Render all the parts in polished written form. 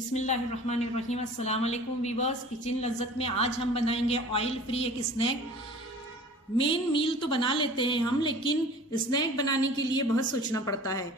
बिस्मिल्लाहिर्रहमानिर्रहीम। अस्सलाम वालेकुम वीवर्स। किचन लज्जत में आज हम बनाएंगे ऑयल फ्री एक स्नैक। मेन मील तो बना लेते हैं हम, लेकिन स्नैक बनाने के लिए बहुत सोचना पड़ता है।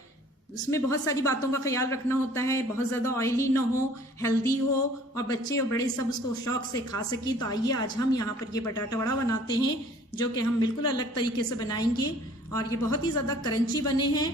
उसमें बहुत सारी बातों का ख्याल रखना होता है। बहुत ज़्यादा ऑयली ना हो, हेल्दी हो और बच्चे और बड़े सब उसको शौक से खा सकें। तो आइए आज हम यहाँ पर ये बटाटा वड़ा बनाते हैं, जो कि हम बिल्कुल अलग तरीके से बनाएंगे। और ये बहुत ही ज़्यादा क्रंची बने हैं,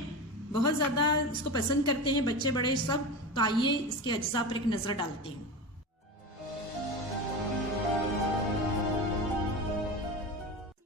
बहुत ज़्यादा इसको पसंद करते हैं बच्चे बड़े सब। तो आइए इसके अज्जा पर एक नज़र डालते हैं।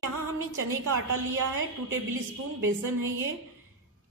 यहाँ हमने चने का आटा लिया है, 2 टेबल स्पून बेसन है ये।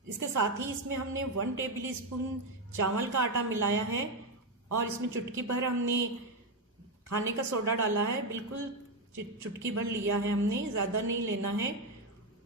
इसके साथ ही इसमें हमने 1 टेबल स्पून चावल का आटा मिलाया है और इसमें चुटकी भर हमने खाने का सोडा डाला है। बिल्कुल चुटकी भर लिया है हमने, ज़्यादा नहीं लेना है।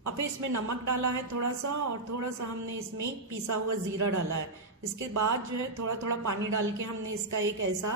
और फिर इसमें नमक डाला है थोड़ा सा, और थोड़ा सा हमने इसमें पिसा हुआ ज़ीरा डाला है। इसके बाद जो है थोड़ा थोड़ा पानी डाल के हमने इसका एक ऐसा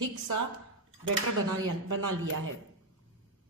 थिक सा बैटर बना लिया है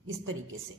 इस तरीके से।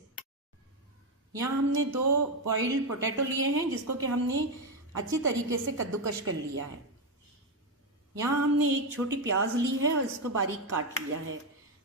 यहाँ हमने 2 बॉइल्ड पोटैटो लिए हैं, जिसको कि हमने अच्छी तरीके से कद्दूकश कर लिया है। यहाँ हमने एक छोटी प्याज ली है और इसको बारीक काट लिया है।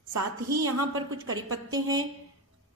साथ ही यहाँ पर कुछ करी पत्ते हैं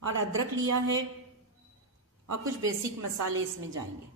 और अदरक लिया है और कुछ बेसिक मसाले इसमें जाएंगे।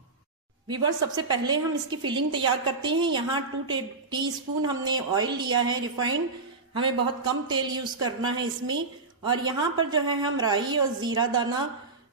वीवर्स, सबसे पहले हम इसकी फिलिंग तैयार करते हैं। यहाँ 2 टीस्पून हमने ऑयल लिया है रिफाइंड। हमें बहुत कम तेल यूज़ करना है इसमें। और यहाँ पर जो है हम राई और ज़ीरा दाना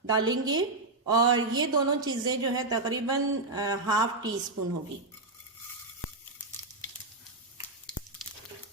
डालेंगे, और ये दोनों चीज़ें जो है तकरीबन 1/2 टीस्पून होगी।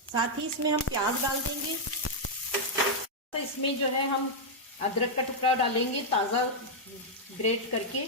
साथ ही इसमें हम प्याज डाल देंगे। तो इसमें जो है हम अदरक का टुकड़ा डालेंगे, ताज़ा ग्रेट करके।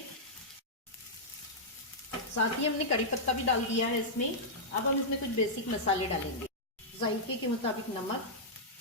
साथ ही हमने कड़ी पत्ता भी डाल दिया है इसमें। अब हम इसमें कुछ बेसिक मसाले डालेंगे। जायके के मुताबिक नमक,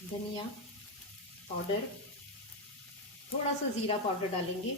धनिया पाउडर, थोड़ा सा ज़ीरा पाउडर डालेंगे,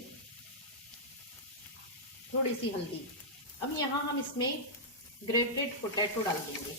थोड़ी सी हल्दी। अब यहाँ हम इसमें ग्रेटेड पोटैटो डाल देंगे।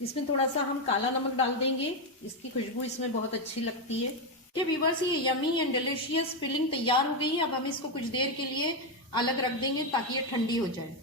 इसमें थोड़ा सा हम काला नमक डाल देंगे, इसकी खुशबू इसमें बहुत अच्छी लगती है। ये व्यूअर्स, ये यमी एंड डिलीशियस फिलिंग तैयार हो गई है। अब हम इसको कुछ देर के लिए अलग रख देंगे ताकि ये ठंडी हो जाए।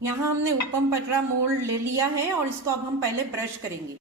यहाँ हमने उपम पटरा मोल्ड ले लिया है और इसको अब हम पहले ब्रश करेंगे।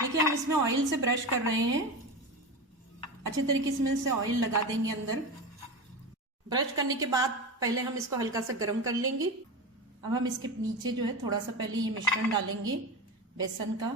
देखिए, हम इसमें ऑयल से ब्रश कर रहे हैं। अच्छे तरीके से ऑयल लगा देंगे अंदर। ब्रश करने के बाद पहले हम इसको हल्का सा गर्म कर लेंगे। अब हम इसके नीचे जो है थोड़ा सा पहले ये मिश्रण डालेंगे बेसन का,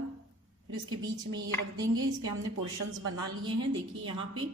फिर इसके बीच में ये रख देंगे। इसके हमने पोर्शंस बना लिए हैं, देखिए यहाँ पे।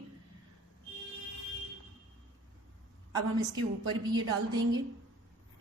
अब हम इसके ऊपर भी ये डाल देंगे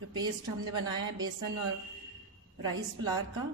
जो पेस्ट हमने बनाया है बेसन और राइस फ्लावर का।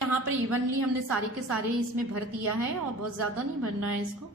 यहाँ पर इवनली हमने सारे के सारे इसमें भर दिया है और बहुत ज़्यादा नहीं भरना है इसको।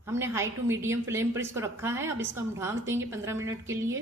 हमने हाई टू मीडियम फ्लेम पर इसको रखा है। अब इसको हम ढक देंगे 15 मिनट के लिए।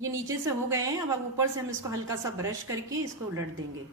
ये नीचे से हो गए हैं। अब ऊपर से हम इसको हल्का सा ब्रश करके इसको उलट देंगे।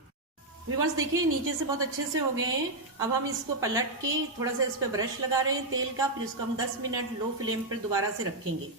व्यूअर्स, देखिए नीचे से बहुत अच्छे से हो गए हैं। अब हम इसको पलट के थोड़ा सा इस पर ब्रश लगा रहे हैं तेल का, फिर इसको हम 10 मिनट लो फ्लेम पर दोबारा से रखेंगे।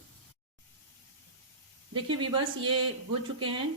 देखिए व्यूअर्स, ये हो चुके हैं।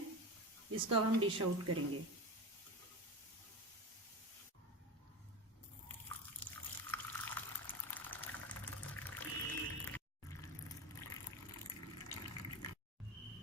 इसको अब हम डिश आउट करेंगे।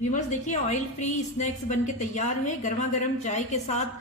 व्यूअर्स, देखिए ऑयल फ्री स्नैक्स बनके तैयार है। गर्मा गर्म चाय के साथ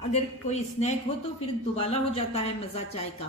अगर कोई स्नैक हो तो फिर दुबाला हो जाता है मज़ा चाय का।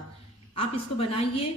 आप इसको बनाइए,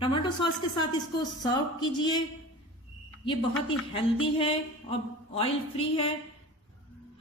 टमाटो सॉस के साथ इसको सर्व कीजिए। ये बहुत ही हेल्दी है और ऑयल फ्री है।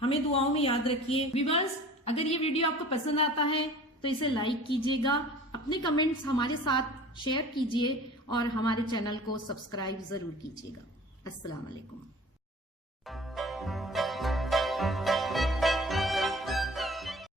हमें दुआओं में याद रखिए। व्यूअर्स, अगर ये वीडियो आपको पसंद आता है तो इसे लाइक कीजिएगा, अपने कमेंट्स हमारे साथ शेयर कीजिए और हमारे चैनल को सब्सक्राइब ज़रूर कीजिएगा। अस्सलाम वालेकुम।